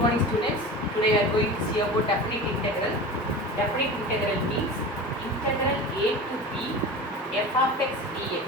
morning students. Today we are going to see about definite integral. Definite integral means integral a to b f of x dx.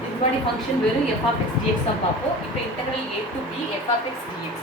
This body function where f of x dx papo. If integral a to b f of x dx.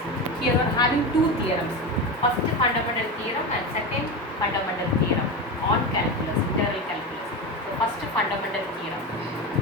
Here we are having two theorems. First fundamental theorem and second fundamental theorem on calculus, integral calculus. So first fundamental theorem.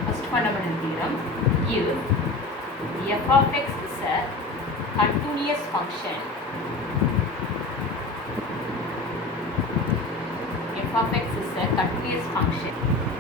First fundamental theorem if f of x is a continuous function, f of x is a continuous function.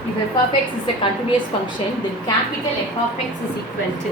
If f of x is a continuous function, then capital F of x is equal to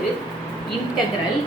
integral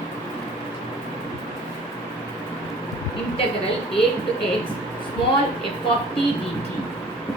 a to x small f of t dt.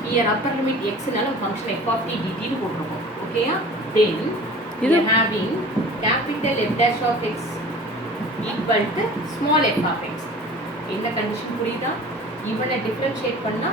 Here upper limit x is function f of t dt. Okay? Then we are having capital F dash of x equal to small f of x. In the condition purida, even a differentiate panna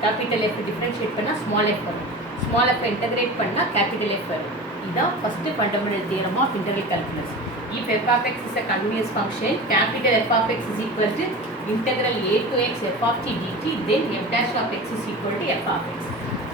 capital F differentiate panna small f varum. Small f integrate panna capital F varum. This is first fundamental theorem of integral calculus. If f of x is a continuous function, capital F of x is equal to integral a to x f of t dt, then f dash of x is equal to f of x.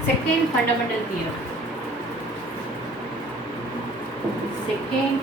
Second fundamental theorem. Second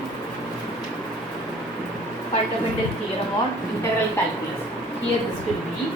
fundamental theorem on integral calculus. Here this will be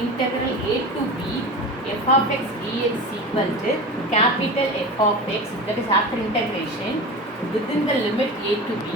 integral a to b f of x dx equal to capital F of x, that is after integration within the limit a to b.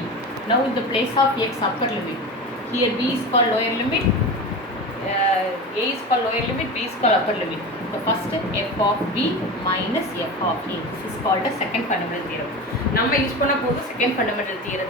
Now in the place of x upper limit, here b is called lower limit, a is called lower limit, b is called upper limit. The first f of b minus f of a. This is called the second fundamental theorem. Now we use second fundamental theorem.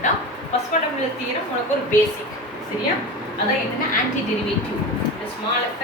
First fundamental theorem is basic. That is anti-derivative. The small f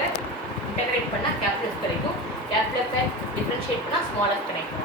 integrate panna capital f karikum. Capital f differentiate panna small f karikum.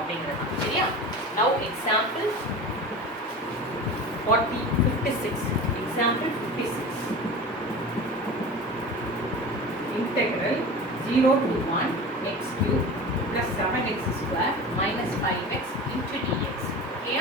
Now example 56. Example 56. Integral 0 to 1 x cube plus 7x square minus 5x into dx. Okay?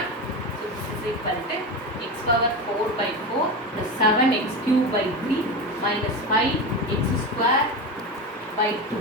So this is equal to x power 4 by 4 plus 7x cube by 3 minus 5x square by 2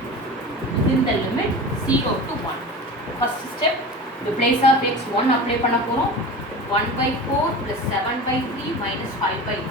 within the limit 0 to 1. First step, the place of x 1 apply panna porom. 1 by 4 plus 7 by 3 minus 5 by 2.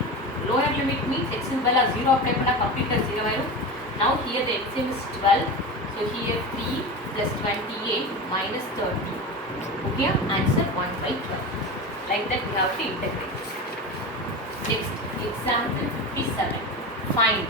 Lower limit means x is well as 0 apply panna complete 0. Now here the LCM is 12. So here 3 plus 28 minus 30. Okay, answer 1 by 12. Like that we have to integrate. Next, example 57. Find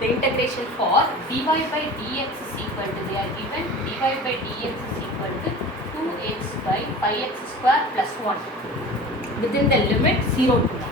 the integration for dy by dx is equal to, they are given dy by dx is equal to 2x by 5x square plus 1 within the limit 0 to 1.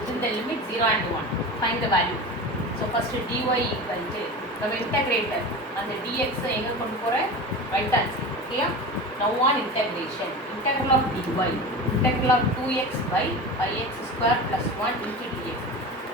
Within the limit 0 and 1. Find the value. So first dy equal to the integrator and the dx right hand side. Okay? Now on integration. Integral of dy. Integral of 2x by 5x square plus 1 into dx.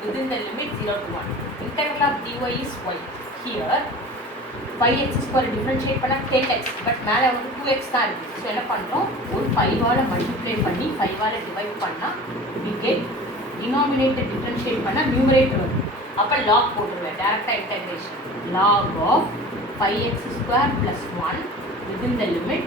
Within the limit 0 to 1. Integral of dy is y. Here 5x square differentiate panna 10x, but மேலே வந்து 2x தான் இருக்கு. So என்ன பண்ணுறோம், ஒரு 5ஆல் multiply பண்ணி 5ஆல் divide பண்ணால் we get denominator differentiate பண்ணால் numerator வரும். அப்போ log போட்டுருவேன், டேரெக்டாக integration. log of 5x square plus 1 within the limit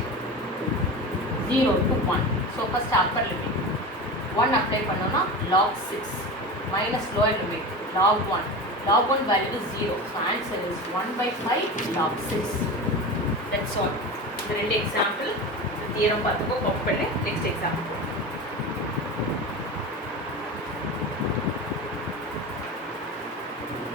0 to 1. So first upper limit 1 apply பண்ணோம்னா log 6 minus lower limit log 1. Log 1 value is 0. So answer is 1 by 5 log 6. That's all. The ரெண்டு example the theorem பார்த்துக்கோ, copy பண்ணு. Next example.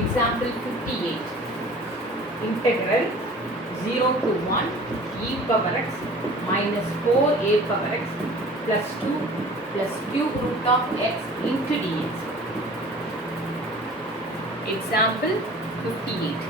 Example 58. Integral 0 to 1 e power x minus 4a power x plus 2 plus cube root of x into dx. Example 58.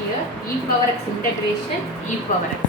here e power x integration e power x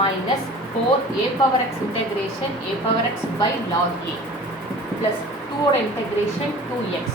minus 4 a power x integration a power x by log a plus 2 over integration 2x.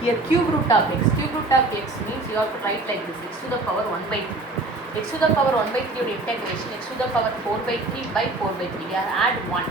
Here cube root of x. Cube root of x means you have to write like this, x to the power 1 by 3. X to the power 1 by 3 integration x to the power 4 by 3 by 4 by 3. We add 1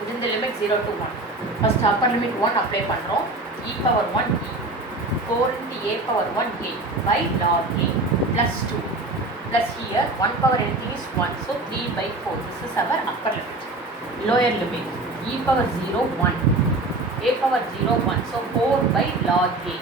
within the limit 0 to 1. First upper limit 1 apply பண்றோம். E power 1 e 4 into a power 1 a by log a plus 2 plus here 1 power anything is 1, so 3 by 4. This is our upper limit. Lower limit e power 0 1 a power 0 1, so 4 by log a.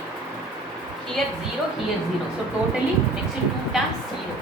Here 0, here 0, so totally next 2 times 0.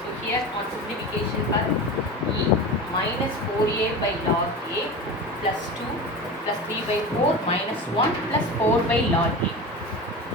So here on simplification for e minus 4a by log a plus 2 plus 3 by 4 minus 1 plus 4 by log a.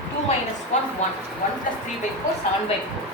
2 minus 1 1 1 plus 3 by 4 7 by 4.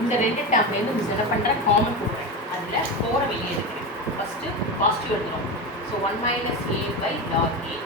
இந்த ரெண்டு டேர்ம்லேருந்து miss என்ன பண்ணுறேன், common கொடுக்குறேன். அதில் 4 வெளியே எடுக்கிறேன். First positive எடுத்துரும். So 1 minus a by log a.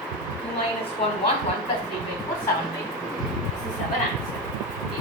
2 minus 1 1 1 plus 3 by 4 7 by 4. This is our answer.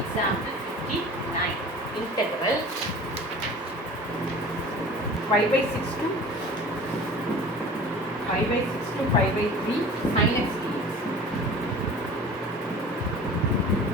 Example 59. Integral 5 by 6 to 5 by 6 to 5 by 3 sin x dx.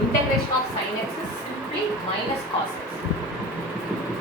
Integration of sin x is simply minus cos x.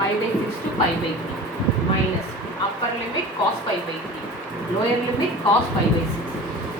5 by 6 to 5 by 3 minus upper limit cos 5 by 3, lower limit cos 5 by 6.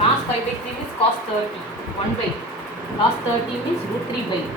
Cos 5 by 3 means cos 30 1 by 2. Cos 30 means root 3 by 2.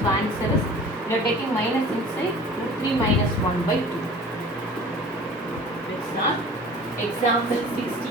So answer is, we are taking minus inside, root 3 minus 1 by 2. Next now, example 60.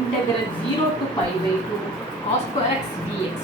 Integral 0 to pi by 2 cos square x dx.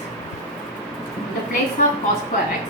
In the place of cos square x,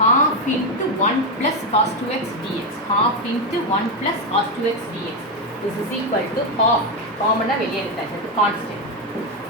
half into 1 plus cos 2x dx. Half into 1 plus cos 2x dx. This is equal to half. Common வெளியே எடுத்தாச்சு, constant.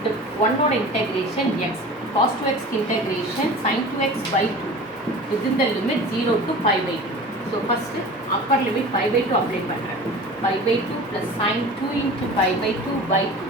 The 1 ஓட integration x. Cos 2x integration sin 2x by 2 within the limit 0 to pi by 2. So first upper limit pi by 2 apply பண்ணுறேன். Pi by 2 plus sin 2 into pi by 2 by 2.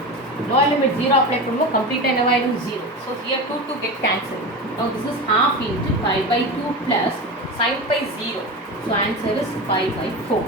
Lower limit 0 apply பண்ணுவோம், complete என்னவாயிடும் 0. So here 2 to get cancelled. Now this is half into pi by 2 plus sin pi 0. So answer is pi by 4.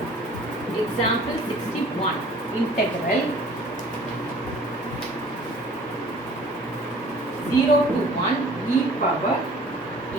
Example 61. Integral 0 to 1 e power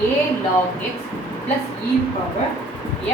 a log x plus e power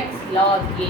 x log a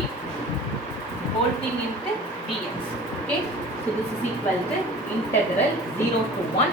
whole thing into dx. Okay, so this is equal to integral 0 to 1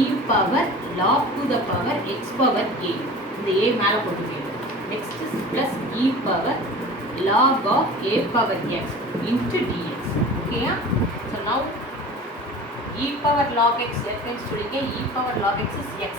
e power log to the power x power a. இந்த a மேல போட்டுக்கேன். Next is plus e power log of a power x into dx. Okay, so now e power log x, that means today e power log x is x.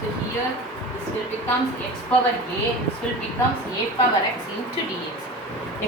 So here this will become x power a, this will become a power x into dx.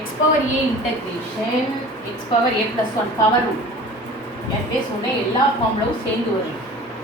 X power a integration x power a plus 1 power root. ஏற்கனவே சொன்ன எல்லா ஃபார்முலாவும் சேர்ந்து வரும்.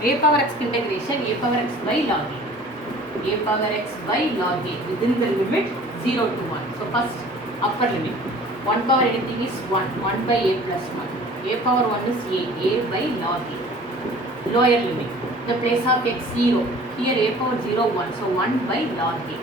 a power x integration a power x by log a. a power x by log a within the limit 0 to 1. So first upper limit 1 power anything is 1 1 by a plus 1. A power 1 is a by log a. Lower limit, the place of x 0, here a power 0 1, so 1 by log a.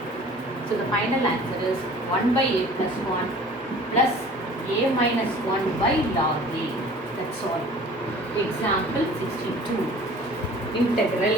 So the final answer is 1 by a plus 1 plus a minus 1 by log a. That's all. Example 62. Integral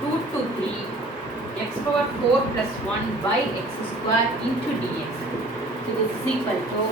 2 to 3 x power 4 plus 1 by x square into dx. So this is equal to,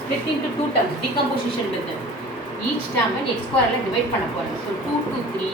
split into two terms, decomposition method. Each term and x square la divide பண்ண போறோம். So 2 to 3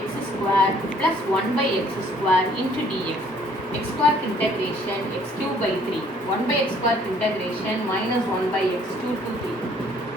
x square plus 1 by x square into dx. X square integration x cube by 3. 1 by x square integration minus 1 by x 2 to 3.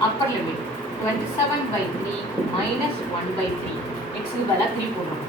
Upper limit 27 by 3 minus 1 by 3. X is bala 3 போடுறோம்.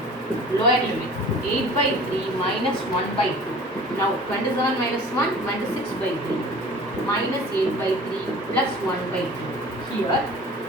Lower limit 8 by 3 minus 1 by 2. Now 27 minus 1 26 by 3 minus 8 by 3 plus 1 by 3. Here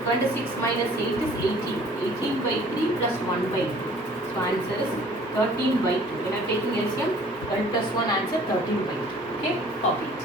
26 minus 8 is 18. 18 by 3 plus 1 by 2. So answer is 13 by 2. When I am taking LCM, 12 plus 1 answer 13 by 2. Okay, copy it.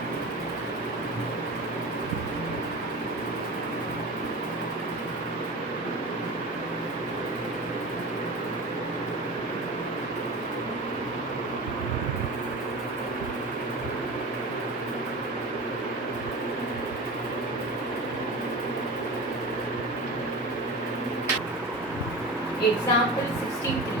Example 63.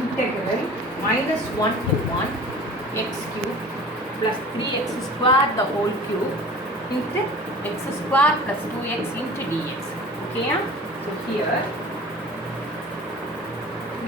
Integral minus 1 to 1 x cube plus 3x square the whole cube into x square plus 2x into dx. Okay? So here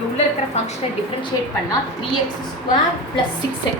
உள்ள இருக்கிற ஃபங்க்ஷனை differentiate பண்ணால் 3x square plus 6x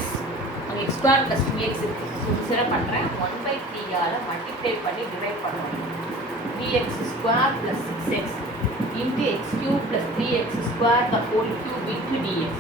அங்கே x square plus 2x இருக்குது. So சில பண்ணுறேன் 1/3ஆல் multiply பண்ணி divide பண்ணுவேன். 3x square plus 6x into X cube plus 3x square the whole cube into dx.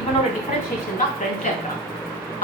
இவனோட டிஃபரன்ஷியேஷன் தான் ஃப்ரண்ட்டில் இருக்கிறான்.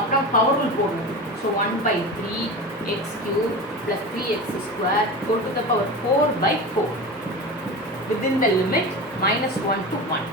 அப்புறம் பவர் ரூல் போடணும். So 1/3 X cube plus 3x square whole to the power 4/4 within the limit -1 to 1.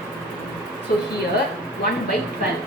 So here 1/12.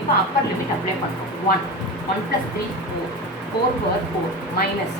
இப்போ upper limit apply பண்ணுறோம். 1 plus 3 4 power 4 minus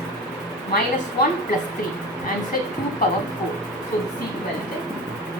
1 plus 3 answer 2 power 4. So this is equal to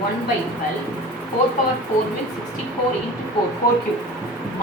1/12. 4 power 4 means 64 into 4 cube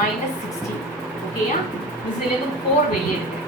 minus 60. Okay, this is 4 வெளியே இருக்கு.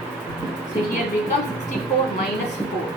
So here becomes 64 minus 4.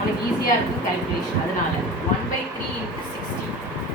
உனக்கு ஈஸியாக இருக்கும் calculation. அதனால 1/3 into 60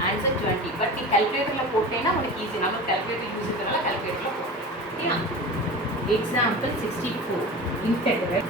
answer 20. But நீ calculatorல போட்டேன்னா உனக்கு ஈஸி. நம்ம calculator யூஸ் பண்ணுறதுனால calculatorல போட்டேன். ஓகேயா? Example 64. Integral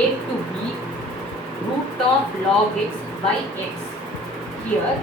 a to b root of log x by x. Here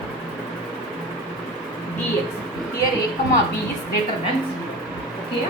dx. Here a comma b is greater than 0. Okay?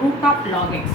Root of log x.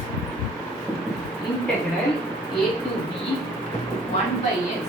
Integral a to b 1 by x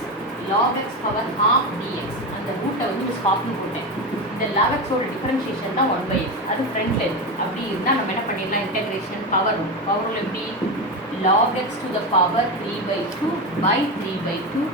log x power half dx. அந்த ரூட்டை வந்து miss ஹாஃப்னு போட்டேன். இந்த log x ஓட differentiation தான் 1 by x. அது ஃப்ரண்ட்ல இருக்கு. அப்படி இருந்தால் நம்ம என்ன பண்ணிடலாம், இன்டெகிரேஷன் பவர் ரூல் எப்படி log x to the power 3/2 by 3/2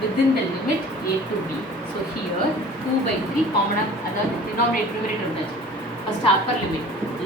within the limit a to b. So here 2/3 common up, அதாவது denominator numerator இருந்துச்சு. First upper limit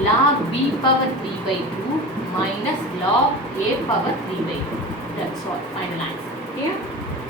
log b power 3/2 minus log a power 3/2. That's all. Final answer. Okay?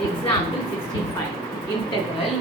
Example 65. Integral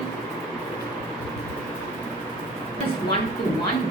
plus 1 to 1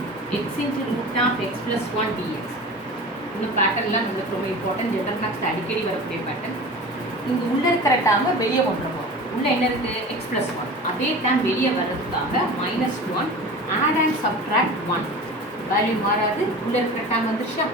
x into root of x plus 1 dx. இந்த பேட்டர்ன்லாம் நமக்கு ரொம்ப important. General maths அடிக்கடி வரக்கூடிய pattern. இங்கே உள்ளே இருக்கிற டேர்மை வெளியே கொண்டு போகும். உள்ளே என்ன இருக்குது, x plus 1. அதே டேர்ம் வெளியே வர்றதுக்காக -1 add and subtract 1. வேல்யூ மாறாது. உள்ளே இருக்கிற டேர்ம் வந்துருச்சா?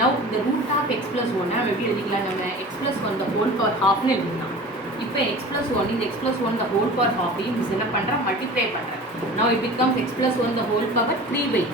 Now the root of x plus 1 நம்ம எப்படி எழுதிக்கலாம், நம்ம x plus 1 the whole power halfனு எழுதிக்கலாம். இப்போ x plus 1 இந்த x plus 1 the whole power half ஐயும் என்ன பண்ணுறேன், மல்டிப்ளை பண்ணுறேன். Now it becomes x plus 1 the whole power 3/2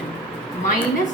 minus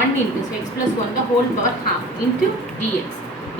1 into, so x plus 1 the whole power half into dx.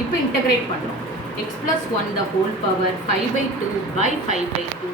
இப்போ integrate பண்ணுறோம். x plus 1 the whole power 5/2 by 5/2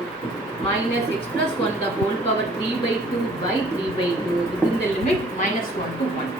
minus x plus 1 the whole power 3/2 by 3/2 within the limit -1 to 1.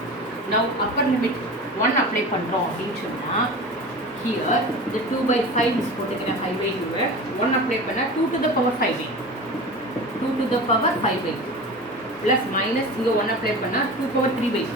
Now upper limit 1 apply பண்ணுறோம் அப்படின்னு சொன்னால் here the 2/5 is போட்டுக்கிறேன் 5/2 1 apply பண்ணால் 2 to the power 5/2 2 to the power 5/2 plus minus இங்கே 1 apply பண்ணால் 2 power 3/2.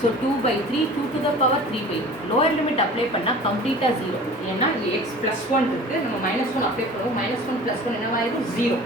So 2/3 2 to the power 3/2. lower limit apply பண்ணால் கம்ப்ளீட்டாக 0. ஏன்னா x plus 1 இருக்குது, நம்ம -1 apply பண்ணுவோம். -1 plus 1 என்னவாயிரும் 0.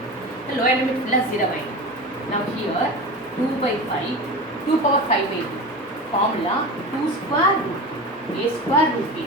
the lower limit ஃபுல்லாக 0 ஆயிடும். Now here 2/5 2 power 5/2 formula 2 square root a square root a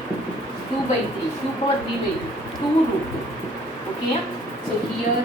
2/3 2 power 3/2 2 root 2. Okay, so here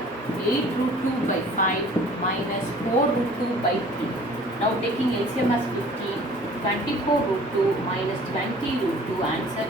8 root 2 by 5 minus 4 root 2 by 3. Now taking LCM as 15, 24 root 2 minus 20 root 2 answer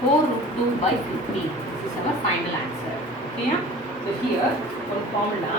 4 root 2 by 15. This is our final answer. Okay, so here one formula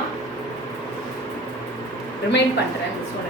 remain பண்ணுறேன். this one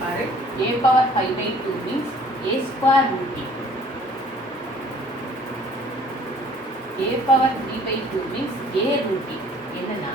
பாரு a power 5/2 means a square root a. a power 3/2 means a root a. என்னன்னா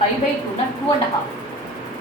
5/2 னா 2.5,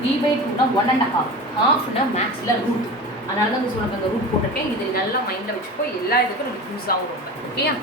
3/2 னா 1.5, halfனா மேக்ஸில் root. அதனால தான் சொல்லுவாங்க அந்த ரூட் போட்டுருக்கேன். இதை நல்லா மைண்டில் வச்சுக்கோ, எல்லா இதுக்கும் நமக்கு யூஸ் ஆகும் ரொம்ப. ஓகேயா?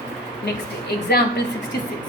Next example 66.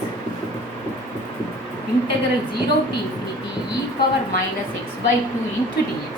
Integral 0 to infinity e power minus x/2 into dx.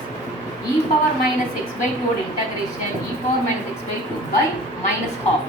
e power minus x/2 ஓட integration e power minus x/2 by minus half.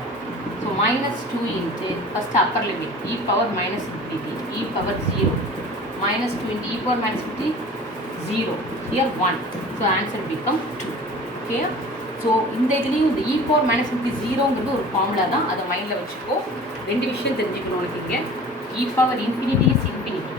So -2 into first upper limit e power minus infinity e power 0 minus 2 into e power minus infinity 0. Here 1. So answer become 2. Okay. So இந்த இதுலேயும் இந்த e power minus infinity 0ங்கிறது ஒரு formula தான். அதை மைண்டில் வச்சுக்கோ. ரெண்டு விஷயம் தெரிஞ்சுக்கணும் உனக்கு இங்கே. e power infinity is infinity,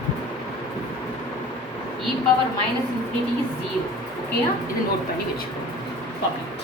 e power minus infinity is 0. ஓகேயா? இது நோட் பண்ணி வச்சுக்கோங்க. Comment.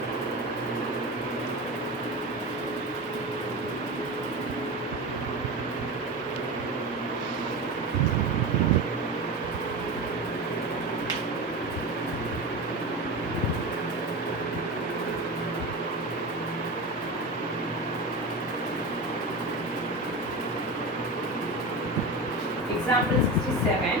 Example 67,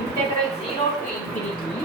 integral 0 to infinity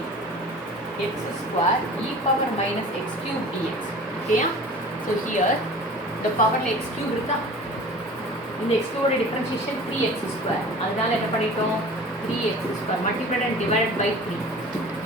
x square e power minus x cube dx. Okay? So here the power x cube இருக்கா? இந்த x cube differentiation 3x square. அதனால என்ன பண்ணிட்டோம்? 3x square multiplied and divided by 3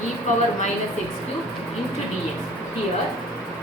e power minus x cube into dx. Here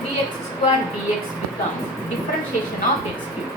3x square dx becomes differentiation of x cube.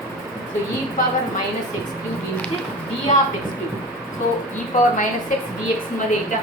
So e power minus x cube into d of x cube. So e power minus x dx மாதிரி ஐட்டா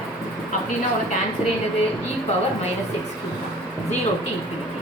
அப்படின்னா உனக்கு answer என்னது? e power minus x cube 0 to infinity.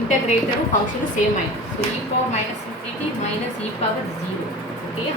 இன்டகிரேட்டரும் ஃபங்க்ஷனும் same ஆயிடும். So e power minus infinity minus e power 0. Okay?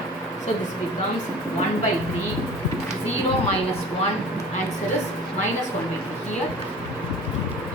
So this becomes 1 by 3. 0 minus 1. Answer is minus 1 by 3. Here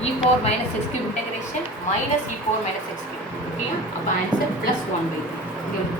e power minus x cube integration minus e power minus x cube. Okay? அப்போ answer plus 1 by 3.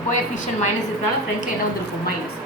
Coefficient minus இருக்கிறனால ஃப்ரண்ட்ல என்ன வந்துருக்கும்? Minus.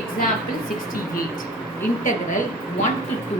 Example 68, integral 1 to 2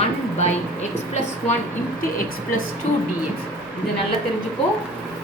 1 by x plus 1 into x plus 2 dx. இது நல்லா தெரிஞ்சுக்கோ.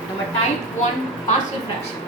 நம்ம type 1 partial fraction.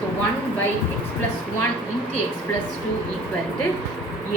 So 1 by x plus 1 into x plus 2 equal to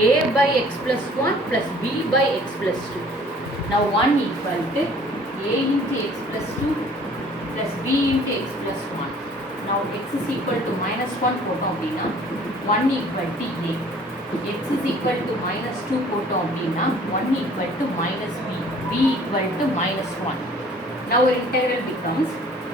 a by x plus 1 plus b by x plus 2. Now 1 equal to a into x plus 2 plus b into x plus 1. Now x is equal to minus 1 போட்டோம் அப்படின்னா 1 equal to a. x is equal to minus 2 போட்டோம் அப்படின்னா 1 equal to minus b. b equal to minus 1. Now our integral becomes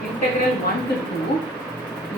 integral 1 to 2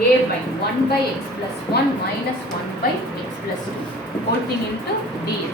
a by 1 by x plus 1 minus 1 by x plus 2 whole thing into dx.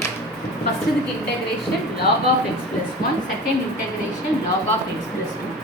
First இதுக்கு integration log of x plus 1, second integration log of x plus 2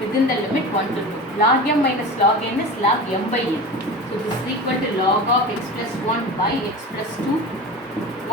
within the limit 1 to 2. Log m minus log n is log m by n. So this is equal to log of x plus 1 by x plus 2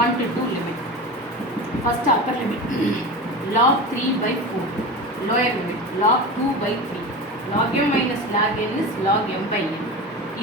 1 to 2 limit. First upper limit log 3 by 4. Lower limit log 2 by 3. Log m minus log n is log m by n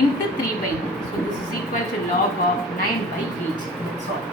into 3 by 2. So this is equal to log of 9 by 8. That's all.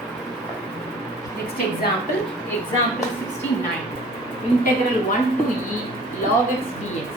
Next example, example 69. Integral 1 to e log x dx.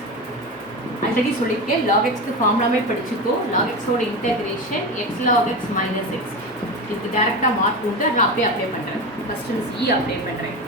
Already சொல்லியிருக்கேன். log xக்கு ஃபார்முலாமே படிச்சுக்கோ. log x ஓட integration x log x minus x. இதுக்கு டேரெக்டாக mark உண்டு. நான் அப்படியே apply பண்ணுறேன். First is e apply பண்ணுறேன்.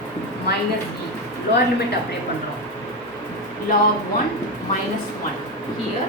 Minus e lower limit apply பண்ணுறோம். log 1 minus 1. Here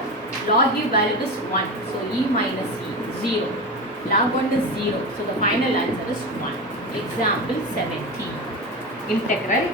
log e value is 1. So e minus e 0. log 1 is 0. So the final answer is 1. Example 70. Integral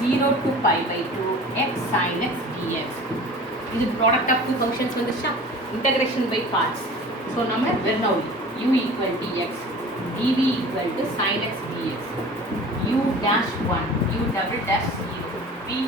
0 to pi by 2 x sin x dx. This is product of two functions on the shop. Integration by parts. So now Bernoulli u equal to x dv equal to sin x dx. u dash 1 u double dash 0 v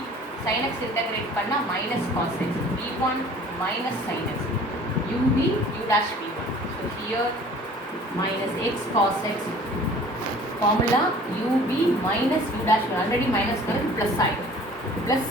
sin x integrate panna minus cos x v1 minus sin x uv u dash v1. So here minus x cos x formula ub minus u dash 1 already minus current plus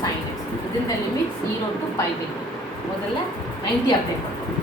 sin x within the limit 0 to pi by 2. முதல்ல 90 apply பண்ணுறோம்.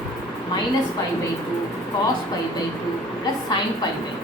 minus pi by 2 cos pi by 2 plus sin pi by 2.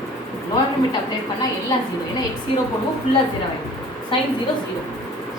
Lower limit apply பண்ணால் எல்லாம் 0. ஏன்னா x 0 போடுவோம் ஃபுல்லாக 0 ஆகிடும். sin 0 0.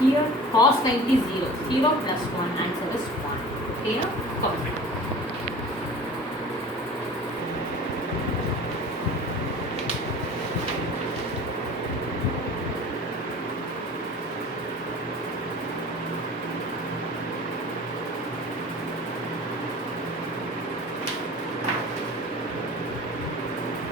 Here cos 90 0. 0 plus 1 answer is 1. Here comment.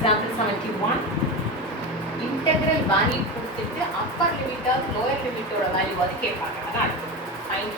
Example 71 integral value கொடுத்துட்டு Appar லிமிட்டாவது lower லிமிட்டோட value அது கேட்பாங்க. அதான் அடுத்து find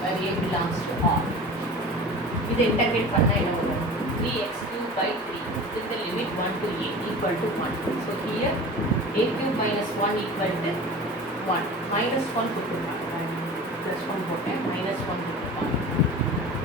where a belongs to R. இதை இன்டெகிரேட் பண்ணா என்ன வரும்? 3x3/3 within the limit 1 to a equal to 1. So here a3 minus 1 equal to 1. Minus 1 கொடுத்துருக்காங்க. Plus 1 போட்டேன். Minus 1 கொடுத்துருக்காங்க.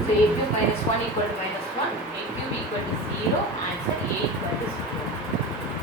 So a3 minus 1 equal to minus 1. a3 equal to 0. Answer a equal to 0.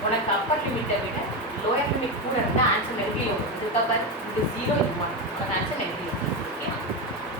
உனக்கு அப்பர் லிமிட்டை விட lower limit கூட இருந்தால் answer நெருங்கியும் வரும். இதுக்கப்புறம் இது 0 இது 1. உனக்கு ஆன்சர் நெருங்கியும் வரும். Okay.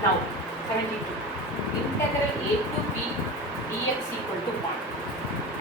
Now 72. Integral a to b dx equal to 1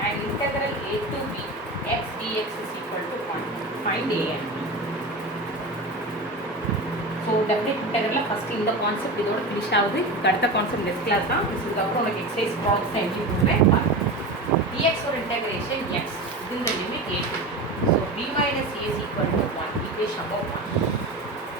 and integral a to b x dx is equal to 1. Find a and b. So definite integral first இந்த concept இதோட ஃபினிஷ் ஆகுது. அடுத்த கான்செப்ட் நெக்ஸ்ட் கிளாஸ் தான். இதுக்கு அப்புறம் உங்களுக்கு exercise problems எழுதி கொடுக்குறேன். dx ஒரு integration x within the limit a to b. So b minus a is equal to 1. Equation number 1.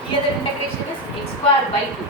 Here the integration is x square by 2.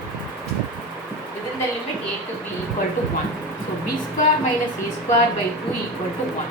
Within the limit a to b equal to 1. So b square minus a square by 2 equal to 1.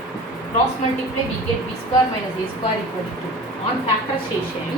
Cross multiply we get b square minus a square equal to 2. On factorization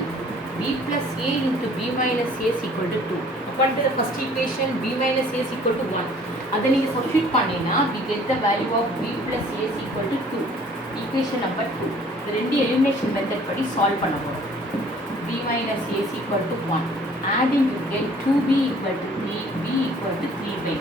b plus a into b minus a is equal to 2. According to the first equation b minus a is equal to 1. Then you substitute panina we get the value of b plus a is equal to 2. Equation number 2. The ரெண்டு elimination method படி solve பண்ண போறோம். b minus a is equal to 1. Adding you get 2b equal to 3, b equal to 3/2.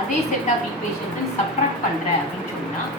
அதே set of equations subtract பண்ணுற அப்படின்னு சொன்னால்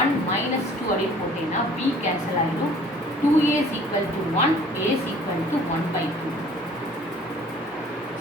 1 minus 2 அப்படின்னு போட்டிங்கன்னா b கேன்சல் ஆகிடும். 2a is equal to 1, a is equal to 1/2.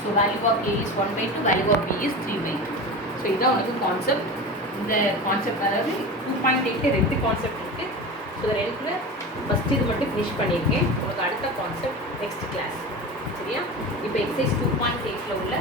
So value of a is 1/2, value of b is 3/2. So இதான் உனக்கு concept. இந்த கான்செப்ட் அதாவது 2.8 ரெண்டு கான்செப்ட் இருக்குது. ஸோ இந்த ரெண்டுல ஃபஸ்ட் இது மட்டும் ஃபினிஷ் பண்ணியிருக்கேன். உனக்கு அடுத்த கான்செப்ட் நெக்ஸ்ட் கிளாஸ். சரியா? இப்போ எக்ஸசைஸ் 2.8 உள்ள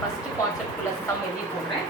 ஃபர்ஸ்ட் கான்செப்ட் உள்ள சம் எழுதி போடுறேன்.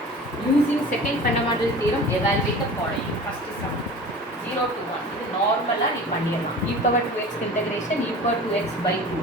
Using second fundamental theorem evaluate the following. First sum 0 to 1. இது நார்மலாக நீ பண்ணிடலாம். e power 2x integration e power 2x/2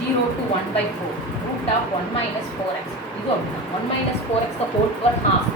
0 to 1/4 root of 1 minus 4x. இது அப்படின்னா 1 minus 4x the whole power half.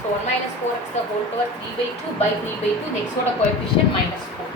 So 1 minus 4x the whole power 3/2 by 3/2. The x ஓட coefficient minus 4.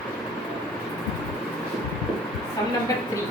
Sum number 3.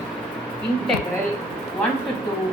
Integral 1 to 2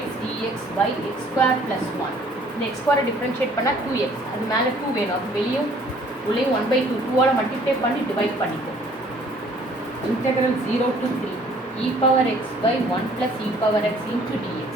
x dx by x square plus 1. இந்த x square differentiate பண்ணால் 2x. அது மேலே 2 வேணும். அது வெளியும் உள்ளேயும் 1/2 2ஆல் multiply பண்ணி டிவைட் பண்ணிக்கும். Integral 0 to 3 e power x by 1 plus e power x into dx.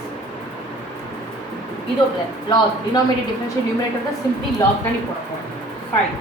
இதோட log denominator differentiate numerator தான் simply log பண்ணி போடுறோம். 5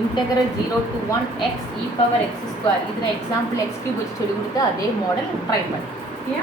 integral 0 to 1 x e power x square. இதுல எக்ஸாம்பிள் x cube வச்சு சொல்லி கொடுத்து அதே மாடல் ட்ரை பண்ணு. Okay?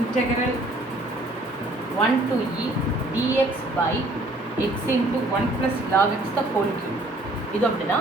integral 1 to e dx by x into 1 plus log x the whole cube. இது அப்படின்னா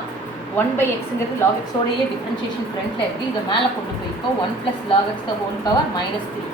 1/xங்கிறது log x ஓடையே டிஃபரன்ஷியேஷன் ஃப்ரண்ட்ல எப்படி இதை மேலே கொண்டு போய்க்கோ 1 plus log x the whole power -3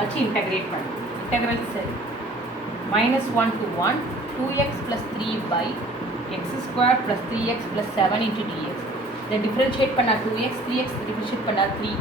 வச்சு இன்டகிரேட் பண்ணு. இன்டகிரல் சரி -1 to 1 2x plus 3 by x square plus 3x plus 7 into dx. இதை டிஃபரன்ஷியேட் பண்ணால் 2x 3x டிஃபரன்ஷியேட் பண்ணால் 3.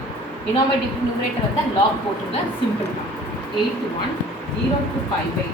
டினாமினேட்டர் நியூமரேட்டர் வந்தால் log போட்டுருங்க. சிம்பிள் தான். 8 to 1 0 to 5/2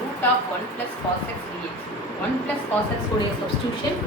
root of 1 plus cos x dx. 1 plus cos x உடைய substitution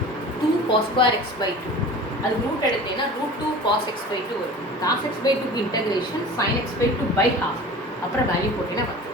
2 cos square x/2. அது root எடுத்தேன்னா √2 cos x/2 வரும். cos x/2க்கு integration sin x/2 by half. அப்புறம் வேல்யூ போட்டேன்னா வந்து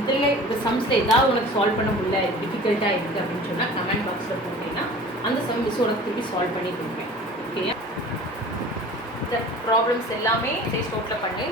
இதில் இந்த சம்ஸில் ஏதாவது உனக்கு சால்வ் பண்ண முடியல டிஃபிகல்ட்டாக இருக்குது அப்படின்னு சொன்னால் கமெண்ட் பாக்ஸில் போட்டீங்கன்னா அந்த சம் மிஸ் உனக்கு திருப்பி சால்வ் பண்ணி கொடுப்பேன். ஓகேயா? இந்த ப்ராப்ளம்ஸ் எல்லாமே எக்ஸசைஸ் நோட்டில் பண்ணி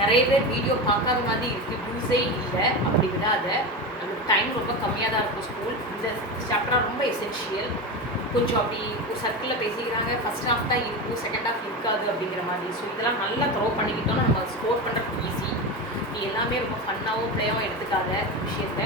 நிறைய பேர் வீடியோ பார்க்காத மாதிரி இருக்குது. யூஸே இல்லை. அப்படி விடாத. நமக்கு டைம் ரொம்ப கம்மியாக தான் இருக்கும். ஸ்கூல் இந்த சாப்டராக ரொம்ப எசென்ஷியல். கொஞ்சம் அப்படி ஒரு சர்க்கிளில் பேசிக்கிறாங்க. ஃபஸ்ட் ஹாஃப் தான் இருக்கும், செகண்ட் ஹாஃப் இருக்காது அப்படிங்கிற மாதிரி. ஸோ இதெல்லாம் நல்லா த்ரோ பண்ணிக்கிட்டோம்னா நம்ம ஸ்கோர் பண்ணுறது ஈஸி. நீ எல்லாமே ரொம்ப ஃபன்னாகவும் ப்ளேயாகவும் எடுத்துக்காத விஷயத்த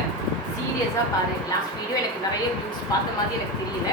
சீரியஸாக பாரு. லாஸ்ட் வீடியோ எனக்கு நிறைய வியூஸ் பார்த்த மாதிரி எனக்கு தெரியல.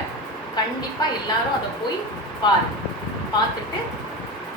கண்டிப்பாக எல்லாரும் அதை போய் பாரு. பார்த்துட்டு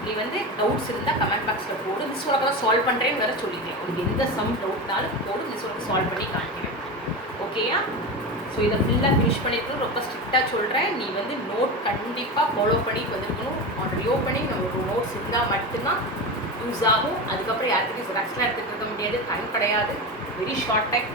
நீ வந்து டவுட்ஸ் இருந்தால் கமெண்ட் பாக்ஸில் போடு. மிஸ் உனக்கு தான் சால்வ் பண்ணுறேன்னு வேறு சொல்லிட்டேன். உனக்கு எந்த சம் டவுட்னாலும் போடு. மிஸ் உனக்கு சால்வ் பண்ணி காமிக்கிறேன். ஓகேயா? ஸோ இதை ஃபுல்லாக ஃபினிஷ் பண்ணியிருக்கணும். ரொம்ப ஸ்ட்ரிக்டாக சொல்கிறேன். நீ வந்து நோட் கண்டிப்பாக ஃபாலோ பண்ணி வந்துருக்கணும். ரியோ பண்ணி நம்மளுக்கு நோட்ஸ் இருந்தால் மட்டும்தான் யூஸ் ஆகும். அதுக்கப்புறம் யாருக்கிட்டையும் ஜெராக்ஸ்லாம் எடுத்துகிட்டு இருக்க முடியாது. டைம் கிடையாது. Very short time.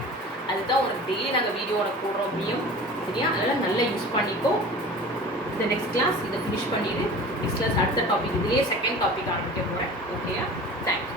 அதுதான் உனக்கு டெய்லி நாங்கள் வீடியோ உனக்கு போடுறோம் அப்படியும் சரியா. அதனால் நல்லா யூஸ் பண்ணிக்கோ. இந்த நெக்ஸ்ட் கிளாஸ் இதை ஃபினிஷ் பண்ணிவிடு. நெக்ஸ்ட் கிளாஸ் அடுத்த டாபிக் இதுலேயே செகண்ட் டாபிக் ஆரம்பிக்க போகிறேன். ஓகேயா? தேங்க்யூ.